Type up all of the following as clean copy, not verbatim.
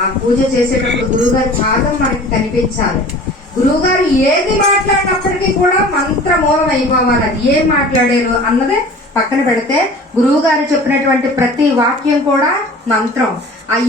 ఆ పూజ చేసేటప్పుడు గురువుగారి పాదం మనకి కనిపించాలి. గురువుగారు ఏది మాట్లాడినప్పటికీ కూడా మంత్రమూలం అయిపోవాలి. అది ఏం మాట్లాడారు అన్నదే పక్కన పెడితే గురువు గారు చెప్పినటువంటి ప్రతి వాక్యం కూడా మంత్రం.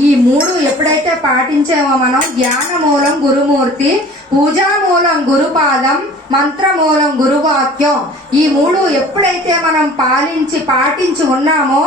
ఈ మూడు ఎప్పుడైతే పాటించామో మనం, జ్ఞాన మూలం గురుమూర్తి, పూజా మూలం గురుపాదం, మంత్ర మూలం గురువాక్యం, ఈ మూడు ఎప్పుడైతే మనం పాటించి ఉన్నామో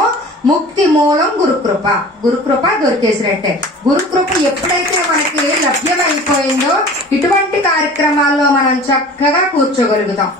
ముక్తి మూలం గురుకృప. గురుకృప దొరికేసినట్టే. గురుకృప ఎప్పుడైతే మనకి లభ్యమైపోయిందో ఇటువంటి కార్యక్రమాల్లో మనం చక్కగా కూర్చోగలుగుతాం.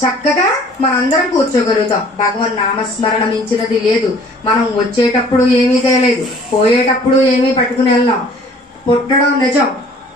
చక్కగా మనందరం కూర్చోగలుగుతాం. భగవన్ నామస్మరణ మించినది లేదు. మనం వచ్చేటప్పుడు ఏమీ తేలేదు, పోయేటప్పుడు ఏమీ పట్టుకుని వెళ్ళాం. పుట్టడం నిజం,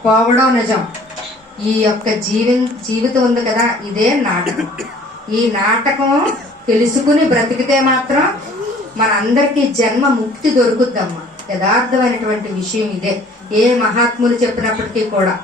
పోవడం నిజం. ఈ యొక్క జీవితం ఉంది కదా, ఇదే నాటకం. ఈ నాటకం తెలుసుకుని బ్రతికితే మాత్రం మనందరికీ జన్మ ముక్తి దొరుకుద్దమ్మా. యథార్థమైనటువంటి విషయం ఇదే. ఏ మహాత్ములు చెప్పినప్పటికీ కూడా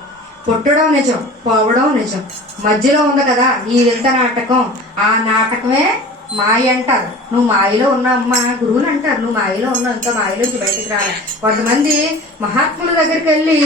పుట్టడం నిజం, పోవడం నిజం. మధ్యలో ఉంది కదా ఈ వింత నాటకం. ఆ నాటకమే మాయ అంటారు. నువ్వు మాయలో ఉన్నావమ్మా, గురువులు అంటారు నువ్వు మాయలో ఉన్నావు, ఇంకా మాయలోంచి బయటకు రాలే. కొంతమంది మహాత్ముల దగ్గరికి వెళ్ళి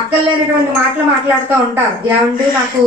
అక్కర్లేనటువంటి మాటలు మాట్లాడుతూ ఉంటారు. ఏమంటే నాకు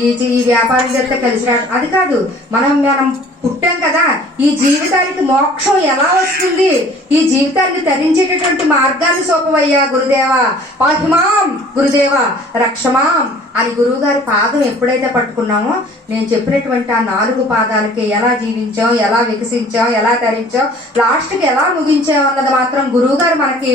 ఈ వ్యాపారం చేస్తే కలిసి రాదు. అది కాదు, మనం పుట్టాం కదా, ఈ జీవితానికి మోక్షం ఎలా వస్తుంది, ఈ జీవితాన్ని తరించేటటువంటి మార్గాన్ని సోపవయ్యా గురుదేవా, పాహిమాం గురుదేవా రక్షమాం అని గురువు గారి పాదం ఎప్పుడైతే పట్టుకున్నామో, నేను చెప్పినటువంటి ఆ 4 పాదాలకి ఎలా జీవించాం, ఎలా వికసించాం, ఎలా తరించాం, లాస్ట్కి ఎలా ముగించాం అన్నది మాత్రం గురువు గారు మనకి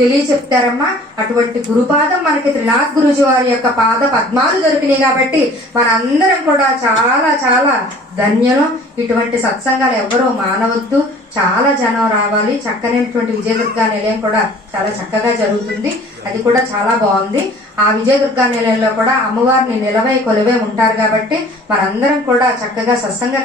తెలియచెప్తారమ్మా. అటువంటి గురుపాదం మనకి త్రినాథ్ గురుజీ వారి యొక్క పాద పద్మాలు దొరికినాయి కాబట్టి మనందరం కూడా చాలా చాలా ధన్యులు. ఇటువంటి సత్సంగాలు ఎవరో మానవద్దు. చాలా జనం రావాలి. చక్కనైనటువంటి విజయదుర్గా నిలయం కూడా చాలా చక్కగా జరుగుతుంది. అది కూడా చాలా బాగుంది. ఆ విజయదుర్గా నిలయంలో కూడా అమ్మవారిని నిలవై కొలువై ఉంటారు కాబట్టి మనందరం కూడా చక్కగా సత్సంగ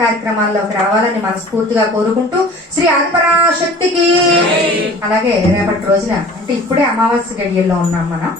కార్యక్రమాల్లోకి రావాలని మనస్ఫూర్తిగా కోరుకుంటూ శ్రీ ఆదిపరాశక్తికి. అలాగే రేపటి రోజున అంటే ఇప్పుడే అమావాస్య గడియల్లో ఉన్నాం మనం,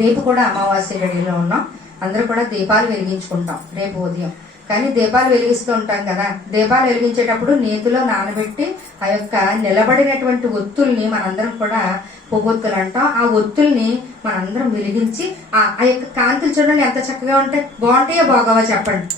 రేపు కూడా అమావాస్య గడియల్లో ఉన్నాం. అందరూ కూడా దీపాలు వెలిగించుకుంటాం రేపు ఉదయం. కానీ దీపాలు వెలిగిస్తూ ఉంటాం కదా, దీపాలు వెలిగించేటప్పుడు నేతిలో నానబెట్టి ఆ యొక్క నిలబడినటువంటి ఒత్తుల్ని మనందరం కూడా పొగొత్తులు అంటాం. ఆ ఒత్తుల్ని మనందరం వెలిగించి ఆ యొక్క కాంతులు చూడండి ఎంత చక్కగా ఉంటాయి. బాగుంటాయో బాగోవా చెప్పండి?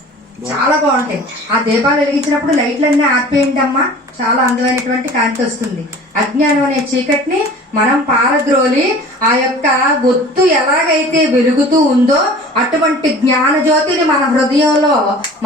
చాలా బాగుంటాయి. ఆ దీపాలు వెలిగించినప్పుడు లైట్లన్నీ ఆర్పేయండి అమ్మా, చాలా అందమైనటువంటి కాంతి వస్తుంది. అజ్ఞానం అనే చీకటిని మనం పారద్రోలి ఆ యొక్క ఒత్తు ఎలాగైతే వెలుగుతూ ఉందో అటువంటి జ్ఞాన జ్యోతిని మన హృదయంలో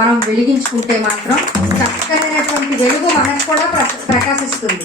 మనం వెలిగించుకుంటే మాత్రం చక్కనైనటువంటి వెలుగు మనకు కూడా ప్రకాశిస్తుంది.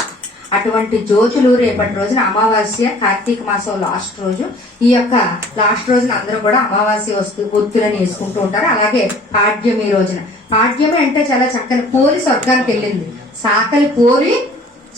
అటువంటి జ్యోతులు రేపటి రోజున అమావాస్య, కార్తీక మాసం లాస్ట్ రోజు, ఈ యొక్క లాస్ట్ రోజున అందరూ కూడా అమావాస్య ఒత్తులని వేసుకుంటూ ఉంటారు. అలాగే పాడ్యమి రోజున, పాడ్యమి అంటే చాలా చక్కని పోలి స్వర్గానికి వెళ్ళింది. సాకలి పోలి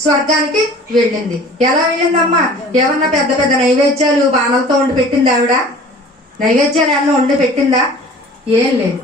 స్వర్గానికి వెళ్ళింది. ఎలా వెళ్ళిందమ్మా? ఏమన్నా పెద్ద పెద్ద నైవేద్యాలు బాణలతో వండి పెట్టింది ఆవిడ? నైవేద్యాలు ఏమన్నా వండి పెట్టిందా? ఏం లేదు.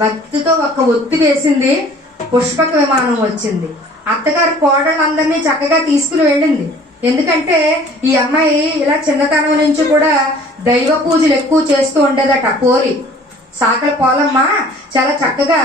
భక్తితో ఒక ఒత్తి వేసింది, పుష్పక విమానం వచ్చింది. అత్తగారు కోడళ్ళందరినీ చక్కగా తీసుకుని వెళ్ళింది. ఎందుకంటే ఈ అమ్మాయి ఇలా చిన్నతనం నుంచి కూడా దైవ పూజలు ఎక్కువ చేస్తూ ఉండేదట. పోలి సాకల పోలమ్మ చాలా చక్కగా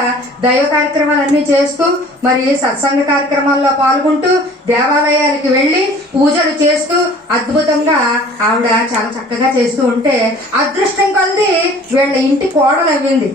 దైవ కార్యక్రమాలన్నీ చేస్తూ మరి సత్సంగ కార్యక్రమాల్లో పాల్గొంటూ దేవాలయాలకి వెళ్లి పూజలు చేస్తూ అద్భుతంగా ఆవిడ చాలా చక్కగా చేస్తూ ఉంటే అదృష్టం కలిది వీళ్ళ ఇంటి కోడలు అవ్వింది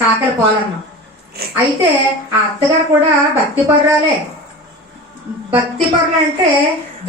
సాకల పోలమ్మ. అయితే ఆ అత్తగారు కూడా భక్తి పర్రాలే. భక్తి పర్లు అంటే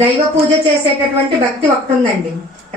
దైవ పూజ చేసేటటువంటి భక్తి ఒకటి ఉందండి,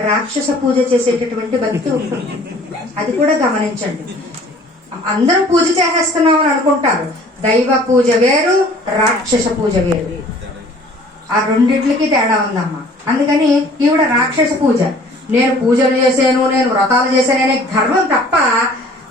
రాక్షస పూజ చేసేటటువంటి భక్తి ఉంటుంది. అది కూడా గమనించండి. అందరూ పూజ చేసేస్తున్నాం అని అనుకుంటారు. దైవ పూజ వేరు, రాక్షస పూజ వేరు. ఆ రెండిట్లకి తేడా ఉందమ్మా. అందుకని ఈవిడ రాక్షస పూజ, నేను పూజలు చేశాను, నేను వ్రతాలు చేశాను అనే గర్వం తప్ప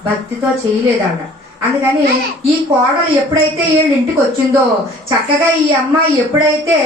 భక్తితో చేయలేదు ఆవిడ. అందుకని ఈ కోడలు ఎప్పుడైతే వీళ్ళ ఇంటికి వచ్చిందో చక్కగా ఈ అమ్మాయి ఎప్పుడైతే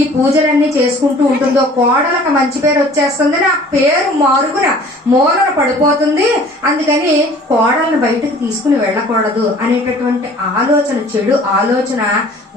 ఈ పూజలన్నీ చేసుకుంటూ ఉంటుందో కోడలకు మంచి పేరు వచ్చేస్తుందని ఆ పేరు మారుగున మూలన పడిపోతుంది. అందుకని కోడలను బయటకు తీసుకుని వెళ్ళకూడదు అనేటటువంటి ఆలోచన, చెడు ఆలోచన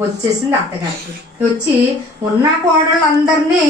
వచ్చేసింది అత్తగారికి. వచ్చి ఉన్న కోడళ్ళందరినీ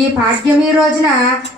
ఈ పాడ్యమి రోజున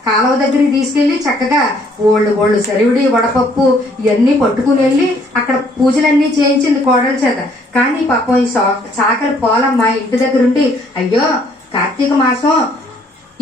కాలువ దగ్గరికి తీసుకెళ్లి చక్కగా ఓళ్ళు సరివిడి వడపప్పు ఇవన్నీ పట్టుకుని వెళ్ళి అక్కడ పూజలన్నీ చేయించింది కోడల చేత. కానీ పాపం ఈ చాకలి పోలమ్మ ఇంటి దగ్గరుండి, అయ్యో కార్తీక మాసం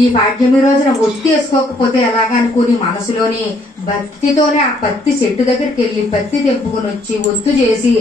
ఈ పాడ్యమి రోజున ఒత్తి వేసుకోకపోతే ఎలాగా అనుకుని మనసులోని భక్తితోనే ఆ పత్తి చెట్టు దగ్గరికి వెళ్ళి పత్తి తెంపుకుని వచ్చి ఒత్తు చేసి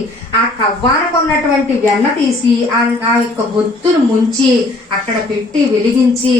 ఆ కవ్వానికి ఉన్నటువంటి వెన్న తీసి ఆ యొక్క ఒత్తును ముంచి అక్కడ పెట్టి వెలిగించి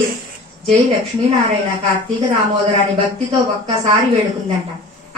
జై లక్ష్మీనారాయణ కార్తీక దామోదరాన్ని భక్తితో ఒక్కసారి వేడుకుందంట.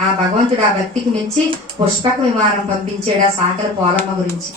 ఆ భగవంతుడు ఆ భక్తికి మెచ్చి పుష్పక విమానం పంపించాడు ఆ సాగర పోలమ్మ గురించి.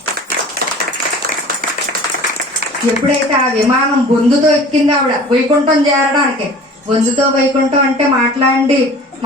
ఎప్పుడైతే ఆ విమానం బొందుతో ఎక్కింది ఆవిడ వైకుంఠం చేరడానికి, బొందుతో వైకుంఠం అంటే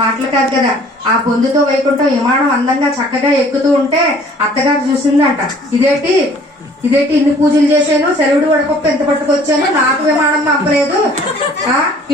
మాటలు కాదు కదా, ఆ బొందుతో వైకుంఠం విమానం అందంగా చక్కగా ఎక్కుతూ ఉంటే అత్తగారు చూసిందంట, ఇదేటి ఇన్ని పూజలు చేశాను, సెలవుడు వడపప్పు ఎంత పట్టుకొచ్చాను, నాకు విమానం పంపలేదు,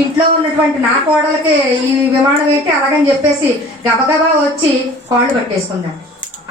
ఇంట్లో ఉన్నటువంటి నా కోడలకి ఈ విమానం ఏంటి అలాగని చెప్పేసి గబగబా వచ్చి కాళ్ళు పట్టేసుకుందాం.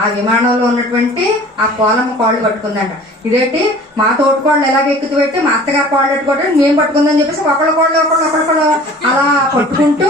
ఆ విమానంలో ఉన్నటువంటి ఆ పోలమ్మ కాళ్ళు పట్టుకుందంట. ఇదేంటి మా తోటకోళ్ళు ఎలాగ ఎక్కుతూ పెట్టి మా అత్తగారు కాళ్ళు పెట్టుకోవడం మేము పట్టుకుందని చెప్పేసి ఒకళ్ళ అలా పట్టుకుంటూ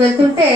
వెళ్తుంటే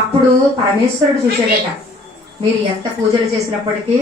అప్పుడు పరమేశ్వరుడు చూసాడట, మీరు ఎంత పూజలు చేసినప్పటికీ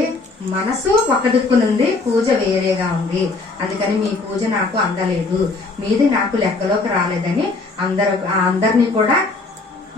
మనసు ఒక దిక్కునుంది, పూజ వేరేగా ఉంది, అందుకని మీ పూజ నాకు అందలేదు, మీది నాకు లెక్కలోకి రాలేదని అందరినీ కూడా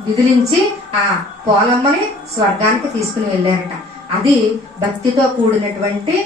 విదిలించి ఆ పోలమ్మని స్వర్గానికి తీసుకుని వెళ్ళారట. అది భక్తితో కూడినటువంటి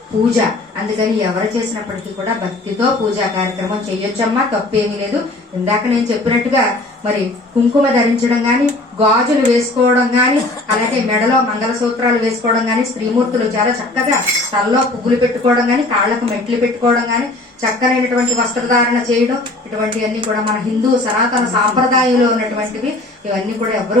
పూజ. అందుకని ఎవరు చేసినప్పటికీ కూడా భక్తితో పూజా కార్యక్రమం చేయొచ్చమ్మా, తప్పేమీ లేదు. ఇందాక నేను చెప్పినట్టుగా మరి కుంకుమ ధరించడం గాని, గాజులు వేసుకోవడం గాని, అలాగే మెడలో మంగళసూత్రాలు వేసుకోవడం గాని, స్త్రీమూర్తులు చాలా చక్కగా తలలో పువ్వులు పెట్టుకోవడం గాని, కాళ్లకు మెట్లు పెట్టుకోవడం గాని, చక్కనైనటువంటి వస్త్రధారణ చేయడం, ఇటువంటివన్నీ కూడా మన హిందూ సనాతన సాంప్రదాయంలో ఉన్నటువంటివి. ఇవన్నీ కూడా ఎవరూ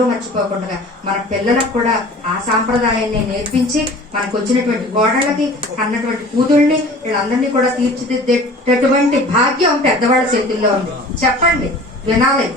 మర్చిపోకుండా మన పిల్లలకు కూడా ఆ సాంప్రదాయాన్ని నేర్పించి మనకు వచ్చినటువంటి గోడలకి అన్నటువంటి కూతుళ్ళని వీళ్ళందరినీ కూడా తీర్చిదిద్దేటటువంటి భాగ్యం పెద్దవాళ్ళ చేతుల్లో ఉంది. చెప్పండి, వినాలి,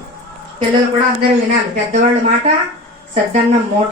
పిల్లలు కూడా అందరూ వినాలి. పెద్దవాళ్ళ మాట సద్దన్నం మూట,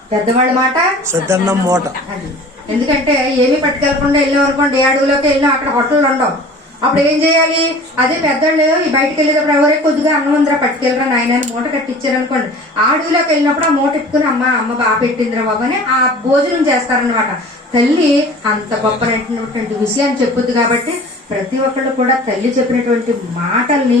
పెద్దవాళ్ళ మాట సద్దన్నం మూట. అది ఎందుకంటే ఏమీ పట్టుకెళ్ళకుండా వెళ్ళాం అనుకోండి, అడవిలోకి వెళ్ళాం, అక్కడ హోటళ్ళు ఉండవు, అప్పుడు ఏం చేయాలి? అదే పెద్దవాళ్ళు ఈ బయటకు వెళ్ళేటప్పుడు ఎవరే కొద్దిగా అన్నం ఉందిరా పట్టుకెళ్ళరా నాయన మూట కట్టించారు అనుకోండి, ఆ అడవిలోకి వెళ్ళినప్పుడు ఆ మూట ఎత్తుకుని అమ్మ బాగా పెట్టిందిరా బాబు అని ఆ భోజనం చేస్తారనమాట. తల్లి అంత గొప్పనటువంటి విషయాన్ని చెప్పుద్ది కాబట్టి ప్రతి ఒక్కళ్ళు కూడా తల్లి చెప్పినటువంటి మాటల్ని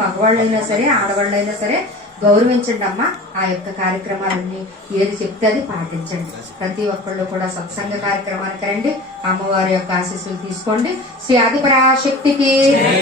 మగవాళ్ళైనా సరే ఆడవాళ్ళైనా సరే గౌరవించండి అమ్మా. ఆ యొక్క కార్యక్రమాలన్నీ ఏది చెప్తే అది పాటించండి. ప్రతి ఒక్కళ్ళు కూడా సత్సంగ కార్యక్రమానికి రండి, అమ్మవారి యొక్క ఆశీస్సులు తీసుకోండి. శ్రీ ఆదిపరాశక్తికి,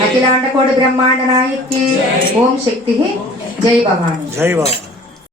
అఖిలాండ కోటి బ్రహ్మాండ నాయకి ఓం శక్తి, జై భవాని.